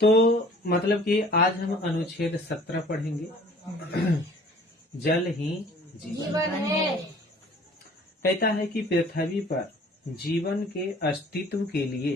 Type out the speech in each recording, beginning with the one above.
तो मतलब कि आज हम अनुच्छेद 17 पढ़ेंगे। जल ही जीवन है। कहता है कि पृथ्वी पर जीवन के अस्तित्व के लिए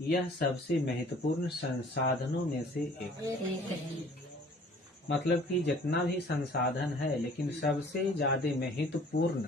यह सबसे महत्वपूर्ण संसाधनों में से एक है। मतलब कि जितना भी संसाधन है, लेकिन सबसे ज्यादा महत्वपूर्ण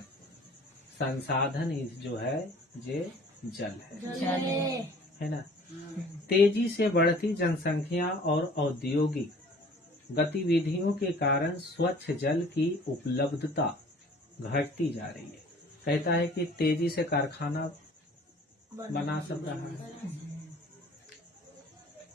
संसाधन जो है ये जल है ना। तेजी से बढ़ती जनसंख्या और औद्योगिक गतिविधियों के कारण स्वच्छ जल की उपलब्धता घटती जा रही है। कहता है कि तेजी से कारखाना बना सब रहा है,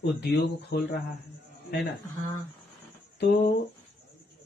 उद्योग खोल रहा है ना। हाँ। तो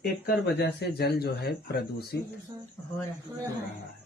एकर वजह से जल जो है प्रदूषित हो रहा है।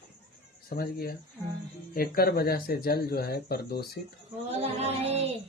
समझ गया? एकर वजह से जल जो है प्रदूषित हो रहा है।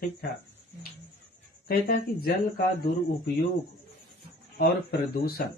ठीक ठाक। कहता है कि जल का दुरुपयोग और प्रदूषण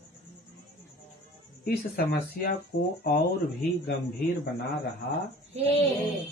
इस समस्या को और भी गंभीर बना रहा है।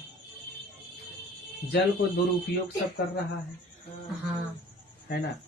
जल को दुरुपयोग सब कर रहा है। हाँ। है ना।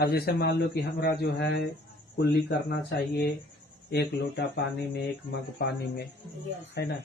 अब जैसे मान लो कि हमरा जो है कुल्ली करना चाहिए 1 लोटा पानी में, 1 मग पानी में, है ना।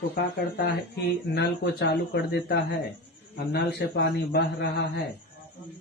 तो क्या करता है कि नल को चालू कर देता है और नल से पानी बह रहा है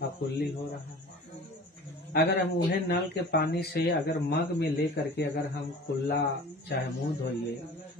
और कुल्ली हो रहा है। अगर हम उन्हें नल के पानी से अगर मग में ले करके अगर हम कुल्ला चाहे मुंह धोइए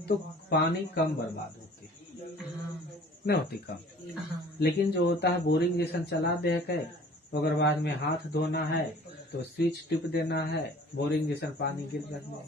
तो पानी कम बर्बाद होती नहीं होती कम। लेकिन जो होता है बोरिंग जैसा चला दे के अगर बाद में हाथ धोना है तो स्विच टिप देना है, बोरिंग जैसा पानी गिर जाता है।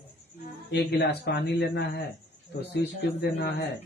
1 गिलास पानी लेना है तो स्विच टिप देना है,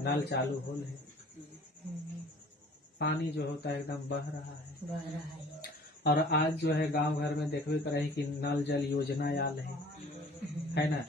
नल चालू हो ले, पानी जो होता है एकदम बह रहा है। और आज जो है गांव घर में देखबे करे कि नल जल योजना आयल है ना।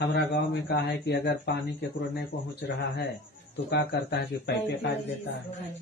हमारा गांव में कहा है कि अगर पानी केकरो नहीं पहुंच रहा है तो क्या करता है कि पाइपे काट देता है,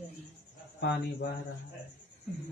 पानी बह रहा है।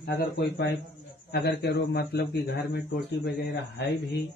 अगर कोई पाइप अगर केरो मतलब कि घर में टोटी वगैरह है भी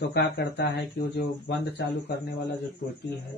तो क्या करता है कि वो जो बंद चालू करने वाला जो टोटी है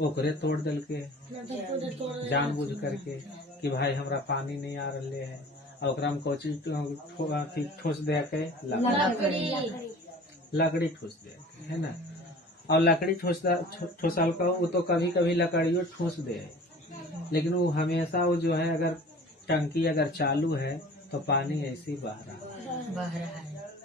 ओकरे तोड़ दल के जानबूझ करके कि भाई हमरा पानी नहीं आ रहे है और ओकरा में कोची ठोस दे के लकड़ी ठोस दे, है ना। और लकड़ी ठोसाल का वो तो कभी कभी लकड़ियों ठोस दे, लेकिन वो हमेशा वो जो है अगर टंकी अगर चालू है तो पानी ऐसे ही बह रहा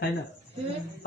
है ना।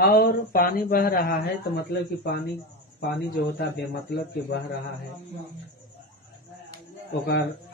और पानी बह रहा है तो मतलब कि पानी जो होता है मतलब के बह रहा है।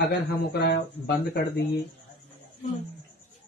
अगर हम ओकरा बंद कर दिए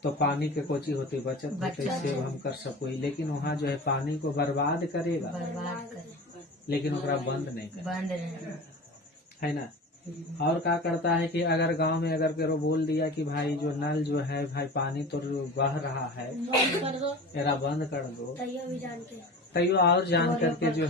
तो पानी के कोची होती बचत होते सेव हम कर सको, लेकिन वहाँ जो है पानी को बर्बाद करेगा लेकिन ओकरा बंद नहीं करेगा, है ना। और क्या करता है कि अगर गांव में अगर केरो बोल दिया कि भाई जो नल जो है भाई पानी तो बह रहा है मेरा बंद कर दो, तैयो और जान करके जो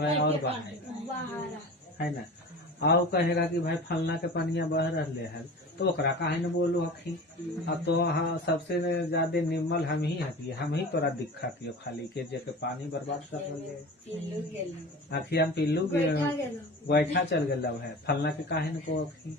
है और बहाएगा, है ना। और कहेगा कि भाई फलना के पनिया बह रहे है तो ओकरा काहे न बोलो हखी। अब तो हाँ सबसे ज्यादा निम्मल हम ही हकी, हम ही तोरा दिखा कियो खाली के जेके पानी बर्बाद कर रहे आखिर हम पिल्लू के गोइठा चल गया है फलना के काहे न को अखी।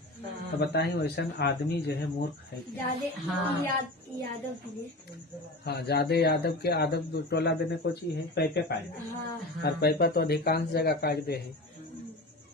तो बताही वैसा आदमी जो है मूर्ख है। हाँ ज्यादा यादव के आदव टोला देने को चाहिए पैपे काट और पैपा तो अधिकांश जगह काट दे है,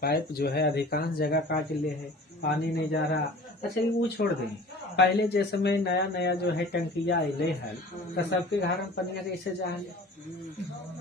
पाइप जो है अधिकांश जगह काट ले है, पानी नहीं जा रहा। अच्छा वो छोड़ दें, पहले जैसे में नया जो है टंकिया अले है तो सबके घर में पनिया कैसे जा ले,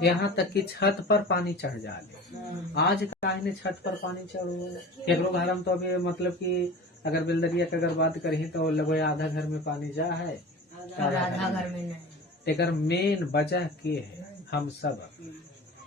यहाँ तक कि छत पर पानी चढ़ जा ले। आज काहे ने छत पर पानी चढ़ केकरो घर में तो अभी मतलब कि अगर बिल्दरिया की अगर बात करी तो लगभग आधा घर में पानी जा है, आधा घर में नहीं। एकर मेन वजह के है हम सब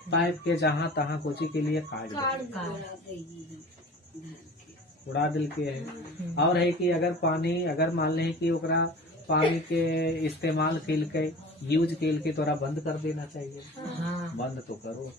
पाइप के जहाँ तहाँ कोची के लिए उड़ा दिल के है। और है कि अगर पानी अगर मान ले कि ओकरा पानी के इस्तेमाल के यूज के तोरा बंद कर देना चाहिए। बंद तो करो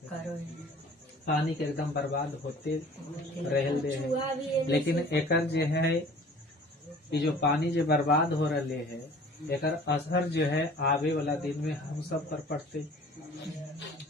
पानी के एकदम बर्बाद होते रहल दे है। लेकिन एकर जो है ये जो पानी जो बर्बाद हो रहे है एकर असर जो है आवे वाला दिन में हम सब पर पड़ते।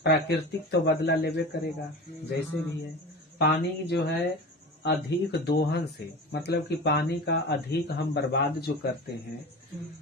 प्राकृतिक तो बदला लेवे करेगा जैसे भी है। पानी जो है अधिक दोहन से, मतलब कि पानी का अधिक हम बर्बाद जो करते हैं,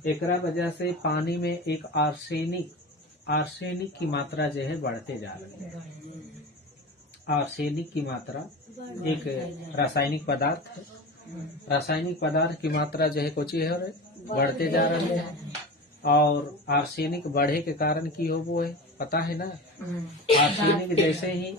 एकरा वजह से पानी में एक आर्सेनिक की मात्रा जो है बढ़ते जा रही है। आर्सेनिक की मात्रा एक रासायनिक पदार्थ है, रासायनिक पदार्थ की मात्रा जो है कुछ बढ़ते जा रही है। और आर्सेनिक बढ़े के कारण की हो वो है पता है ना। आर्सेनिक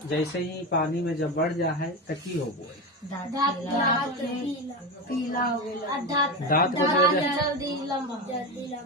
जैसे ही पानी में जब बढ़ जा है तो की हो वो है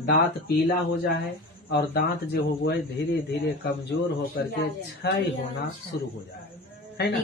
दांत पीला हो जाए और दांत जो हो वो है धीरे धीरे कमजोर होकर के क्षय होना शुरू हो जाए, है ना,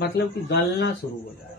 मतलब कि गलना शुरू हो जाए,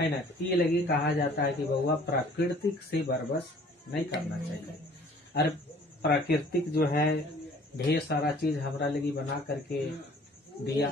है ना। तो ये लगी कहा जाता है कि बउआ प्राकृतिक से बरबस नहीं करना चाहिए। अरे प्राकृतिक जो है ढेर सारा चीज हमरा लगी बना करके दिया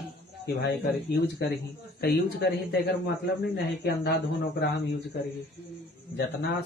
कि भाई कर यूज करही तो यूज करही तो एकर मतलब नहीं है कि अंधाधुन ओकरा हम यूज करही। जितना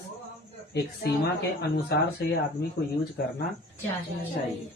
एक सीमा के अनुसार से आदमी को यूज करना चाहिए।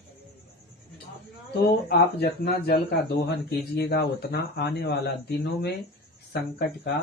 तो आप जितना जल का दोहन कीजिएगा उतना आने वाला दिनों में संकट का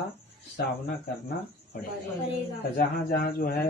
सामना करना पड़ेगा। तो जहाँ जहाँ जो है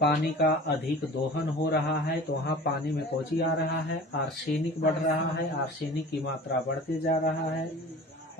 पानी का अधिक दोहन हो रहा है तो वहाँ पानी में कोची आ रहा है, आर्सेनिक बढ़ रहा है, आर्सेनिक की मात्रा बढ़ते जा रहा है।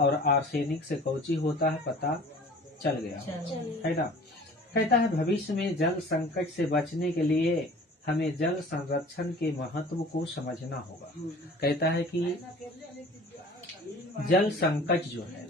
और आर्सेनिक से कोची होता है पता चल गया, है ना। कहता है भविष्य में जल संकट से बचने के लिए हमें जल संरक्षण के महत्व को समझना होगा। कहता है कि जल संकट जो है,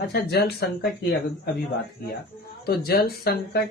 अच्छा जल संकट की अभी बात किया तो जल संकट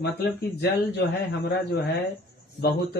मतलब कि जल जो है हमरा जो है बहुत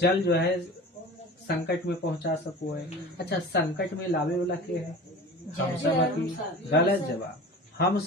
जल जो है संकट में पहुंचा सको है। अच्छा संकट में लावे वाला के है हम सब हकी, गलत जवाब, हम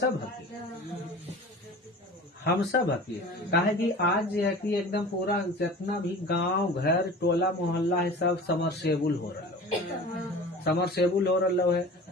सब हकी। कहे कि आज जो है कि एकदम पूरा जितना भी गांव घर टोला मोहल्ला है सब समरसेबुल हो रहा है।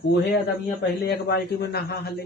उहे आदमिया पहले एक बाल्टी में नहा हले,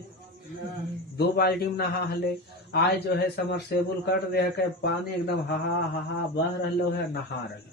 2 बाल्टी में नहा हले, आज जो है समरसेबुल कर रहे है पानी एकदम हा बह रहा है, नहा रहे।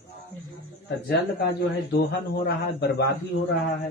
तो जल का जो है दोहन हो रहा है, बर्बादी हो रहा है।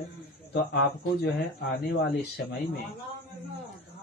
तो आपको जो है आने वाले समय में,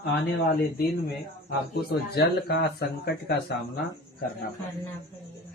आने वाले दिन में आपको तो जल का संकट का सामना करना पड़ेगा,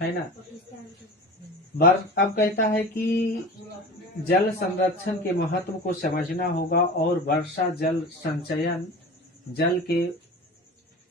है ना। अब कहता है कि जल संरक्षण के महत्व को समझना होगा और वर्षा जल संचयन, जल के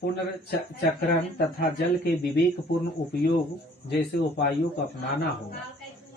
पुनर्चक्रण तथा जल के विवेकपूर्ण उपयोग जैसे उपायों को अपनाना होगा।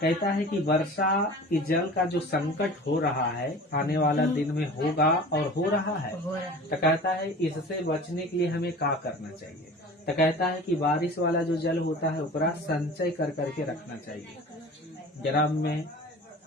कहता है कि वर्षा की जल का जो संकट हो रहा है आने वाला दिन में होगा और हो रहा है। तो कहता है इससे बचने के लिए हमें क्या करना चाहिए। तो कहता है कि बारिश वाला जो जल होता है ओकरा संचय कर करके रखना चाहिए ड्रम में,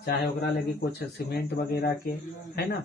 चाहे ओकरा लगे कुछ सीमेंट वगैरह के, है ना,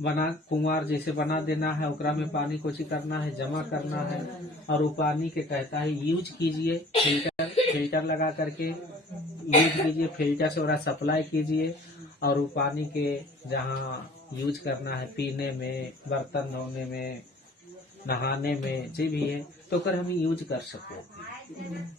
बना कुंवार जैसे बना देना है, ओकरा में पानी कोची करना है, जमा करना है। और वो पानी के कहता है यूज कीजिए, फिल्टर लगा करके यूज कीजिए, फिल्टर से ओकरा सप्लाई कीजिए। और वो पानी के जहाँ यूज करना है, पीने में, बर्तन धोने में, नहाने में, जो भी है तो ओकर हम यूज कर सको।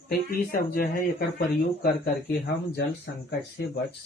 तो ये सब जो है एक प्रयोग कर करके हम जल संकट से बच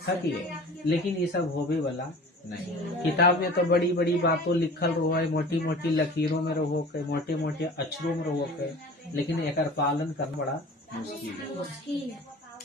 सकिए। लेकिन ये सब होवे वाला नहीं। किताब में तो बड़ी बड़ी बातों लिखल रहो है, मोटी मोटी लकीरों में रहो के, मोटे मोटे अक्षरों में रहो के, लेकिन एक पालन करना बड़ा मुश्किल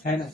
है ना।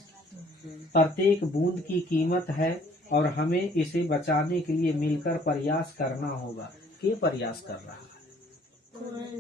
प्रत्येक बूंद की कीमत है और हमें इसे बचाने के लिए मिलकर प्रयास करना होगा। के प्रयास कर रहा है?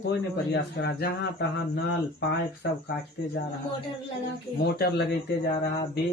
कोई नहीं प्रयास करा। जहाँ तहाँ नल पाइप सब काटते जा रहा है, मोटर लगाते जा रहा है,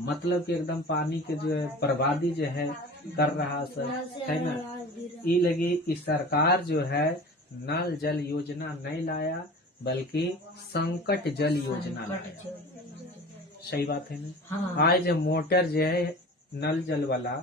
मतलब कि एकदम पानी के जो है बर्बादी जो है कर रहा सब, है ना। ये लगी इस सरकार जो है नल जल योजना नहीं लाया बल्कि संकट जल योजना लाया। सही बात है ना। हाँ। आज मोटर जो है नल जल वाला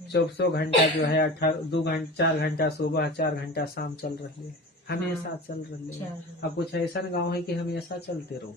24 घंटा जो है 4 घंटा सुबह 4 घंटा शाम चल रही है, हमेशा चल रही है। अब कुछ ऐसा गाँव है कि हमेशा चलते रहो।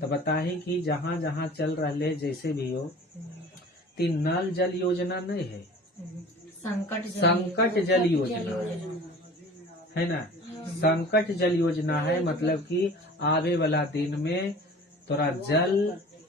तो बताए कि जहाँ जहाँ चल रहे जैसे भी हो, तीन नल जल योजना नहीं है, संकट जल योजना है ना। संकट जल योजना है, मतलब कि आवे वाला दिन में तोरा जल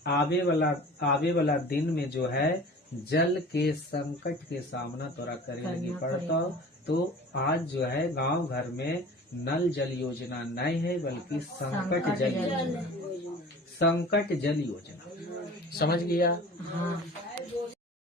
आवे वाला दिन में जो है जल के संकट के सामना तोरा करे लगी पड़ता। तो आज जो है गांव घर में नल जल योजना नहीं है, बल्कि संकट जल योजना, संकट जल योजना। समझ गया? हाँ